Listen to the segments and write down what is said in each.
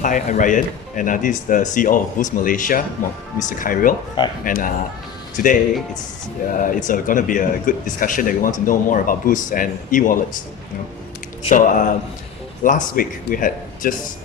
Hi, I'm Ryan, and this is the CEO of Boost Malaysia, Mr. Khairil. Hi. And today it's going to be a good discussion that we want to know more about Boost and e-wallets. So last week we had just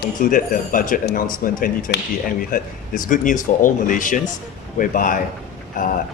concluded the budget announcement 2020, and we heard there's good news for all Malaysians, whereby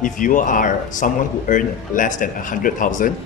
if you are someone who earn less than 100,000,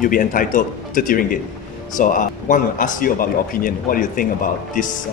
you'll be entitled to 30 ringgit. So I want to ask you about your opinion. What do you think about this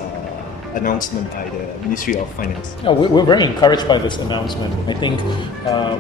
announcement by the Ministry of Finance? Yeah, we're very encouraged by this announcement. I think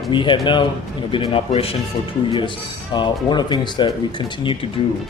we have now been in operation for 2 years. One of the things that we continue to do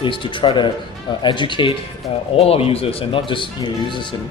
is to try to educate all our users, and not just users in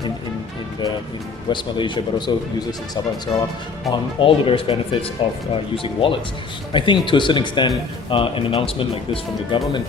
West Malaysia, but also users in Sabah and Sarawak, on all the various benefits of using wallets. I think to a certain extent, an announcement like this from the government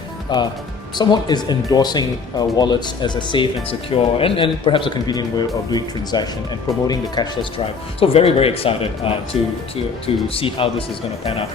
somewhat is endorsing wallets as a safe and secure and perhaps a convenient way of doing transaction and promoting the cashless drive. So very, very excited to see how this is going to pan out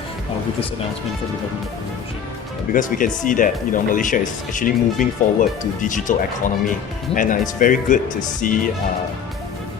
with this announcement from the government of Malaysia. Because we can see that Malaysia is actually moving forward to digital economy, and it's very good to see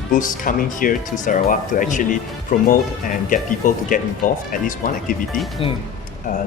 Boost coming here to Sarawak to actually promote and get people to get involved, at least one activity,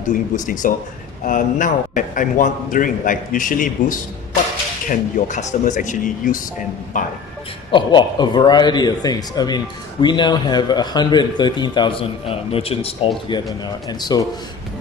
doing boosting. So now I'm wondering, like, usually Boost, what can your customers actually use and buy? Oh, well, a variety of things. I mean, we now have 113,000 merchants altogether now, and so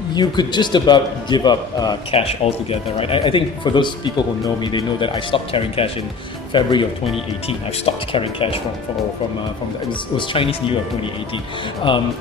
you could just about give up cash altogether, right? I think for those people who know me, they know that I stopped carrying cash in February of 2018. I've stopped carrying cash from it was Chinese New Year of 2018,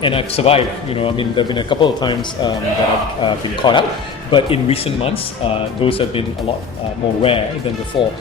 and I've survived. I mean, there've been a couple of times that I've been caught out. But in recent months, those have been a lot more rare than before.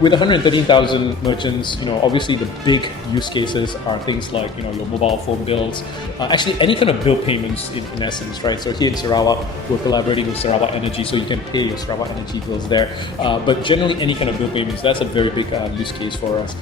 With 113,000 merchants, obviously the big use cases are things like, your mobile phone bills, actually any kind of bill payments in essence, right? So here in Sarawak, we're collaborating with Sarawak Energy, so you can pay your Sarawak Energy bills there. But generally, any kind of bill payments, that's a very big use case for us.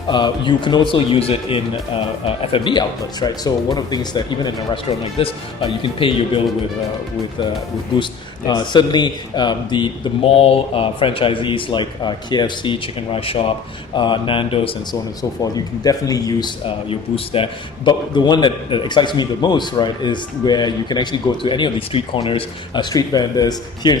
You can also use it in F&B outlets, right? So one of the things that even in a restaurant like this, you can pay your bill with Boost. Yes. Certainly, the mall franchisees like KFC, Chicken Rice Shop, Nando's, and so on and so forth, you can definitely use your Boost there. But the one that excites me the most, right, is where you can actually go to any of these street corners, street vendors. Here in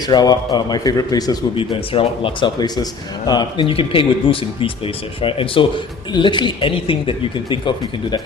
Sarawak, my favorite places will be the Sarawak Laksa places, and you can pay with Boost in these places, right? And so, literally anything that you can think of, you can do that.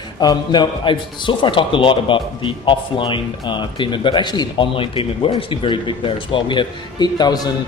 Now, I've so far talked a lot about the offline payment, but actually, in online payment, we're actually very big there as well. We have 8,000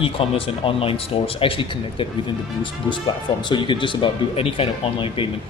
e-commerce and online stores actually connected within the Boost platform. So you can just about do any kind of online payment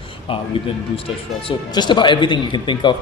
within Boost as well. So just about everything you can think of,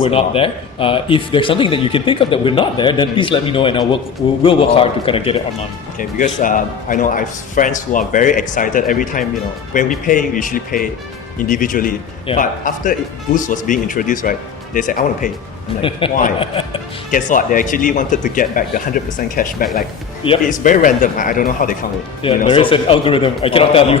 we're not there. If there's something that you can think of that we're not there, then please let me know, and we'll work hard to kind of get it online. Okay, because I know I have friends who are very excited every time, when we pay, we usually pay individually. Yeah. But after Boost was being introduced, right, they said, I want to pay. I'm like, why? Guess what? They actually wanted to get back the 100% cash back. Like, it's very random. I don't know how they count it. Yeah, there is an algorithm. I cannot tell you.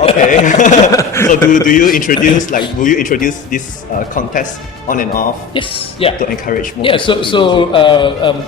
Okay. So will you introduce this contest on and off? Yes. Yeah. To encourage more. Yeah. So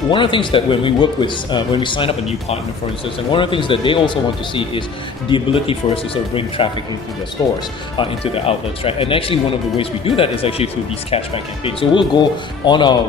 one of the things that when we work with when we sign up a new partner, for instance, and one of the things that they also want to see is the ability for us to sort of bring traffic into their stores, into their outlets, right? And actually, one of the ways we do that is actually through these cashback campaigns. So we'll go on our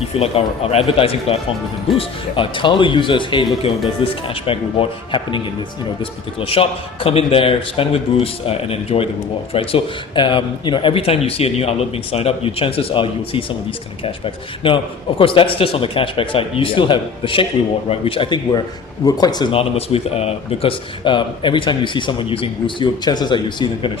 if you like our advertising platform within Boost, tell the users, hey, look, there's this cashback reward happening in this this particular shop. Come in there, spend with Boost, and enjoy the rewards, right? So every time you see a new outlet being signed up, your chances are you'll see some of these kind of cashbacks. Now, of course, that's just on the cashback side. You still have the shake reward, right? Which I think we're quite synonymous with because every time you see someone using Boost, your chances are you see them kind of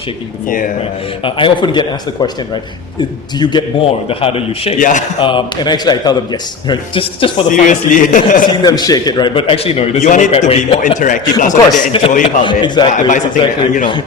shaking the phone, right? I often get asked the question, right? Do you get more the harder you shake? Yeah. And actually, I tell them yes, right? Just for the seriously fun of seeing them shake it, right? But actually, no, it doesn't you want work it to that way. be more interactive, Of so course. they enjoy how they buy something.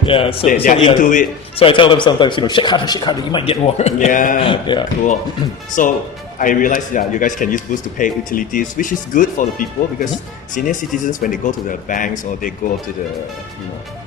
Yeah, so they're into it. So I tell them sometimes, shake harder, you might get more. Yeah. Cool. So I realized, you guys can use Boost to pay utilities, which is good for the people because senior citizens, when they go to the banks or they go to the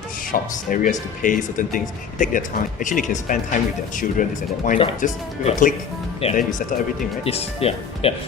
shops areas to pay certain things, they take their time. Actually, they can spend time with their children. They said, why not? Just with a click, and then you settle everything, right? Yes. Yeah.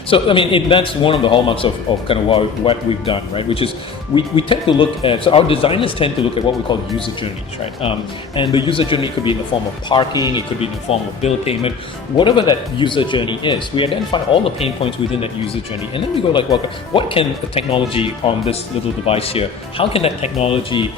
So I mean, that's one of the hallmarks of kind of what we've done, right? Which is we tend to look at, so our designers tend to look at what we call user journeys, right? And the user journey could be in the form of parking, it could be in the form of bill payment, whatever that user journey is. We identify all the pain points within that user journey, and then we go like, well, what can the technology on this little device here, how can that technology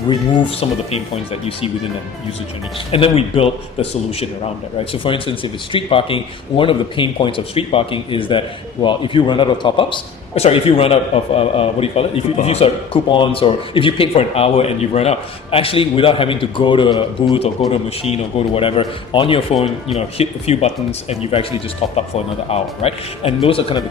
remove some of the pain points that you see within that user journey? And then we build the solution around that, right? So for instance, if it's street parking, one of the pain points of street parking is that, well, if you run out of top-ups, if you run out of, what do you call it? If you start coupons, or if you pay for an hour and you run out, actually without having to go to a booth or go to a machine or go to whatever, on your phone, hit a few buttons and you've actually just topped up for another hour, right? And those are kind of the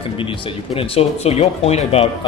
convenience that you put in. So your point about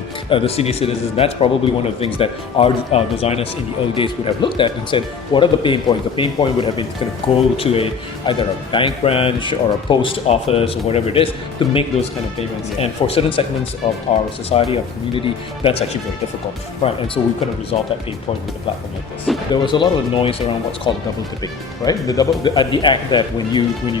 the senior citizens, that's probably one of the things that our designers in the early days would have looked at and said, what are the pain points? The pain point would have been to kind of go to either a bank branch or a post office or whatever it is to make those kind of payments. And for certain segments of our society, our community, that's actually very difficult, right? And so we couldn't resolve that pain point with a platform like this. There was a lot of noise around what's called double dipping, right? The act that when you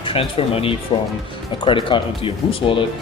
transfer money from a credit card onto your Boost wallet,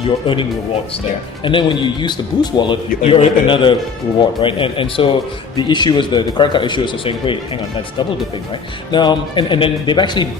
you're earning rewards there, and then when you use the Boost wallet, you earn another reward, right? And so the issue is the credit card issuers are saying, wait, hang on, that's double dipping, right? Now, and then they've actually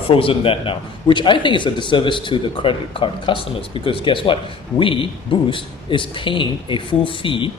frozen that now, which I think is a disservice to the credit card customers, because guess what? We, Boost, is paying a full fee,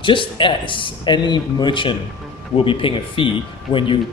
just as any merchant will be paying a fee when you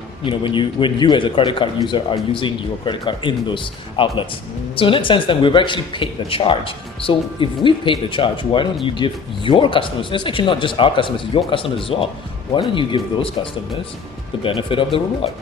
as a credit card user are using your credit card in those outlets. So in that sense, then we've actually paid the charge. So if we've paid the charge, why don't you give your customers, it's actually not just our customers, it's your customers as well, why don't you give those customers the benefit of the reward?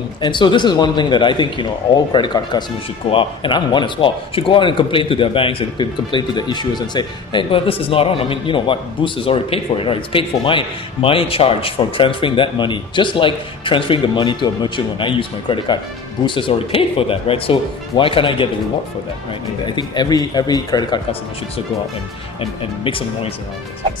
And so this is one thing that I think all credit card customers should go out, and I'm one as well, should go out and complain to their banks and complain to the issuers and say, hey, but this is not on. I mean, what, Boost has already paid for it, right? It's paid for my charge for transferring that money, just like transferring the money to a merchant when I use my credit card. Boost has already paid for that, right? So why can't I get the reward for that, right? And I think every credit card customer should still go out and make some noise around this.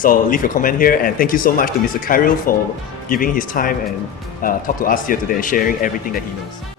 So leave your comment here, and thank you so much to Mr. Khairil for giving his time and talk to us here today and sharing everything that he knows.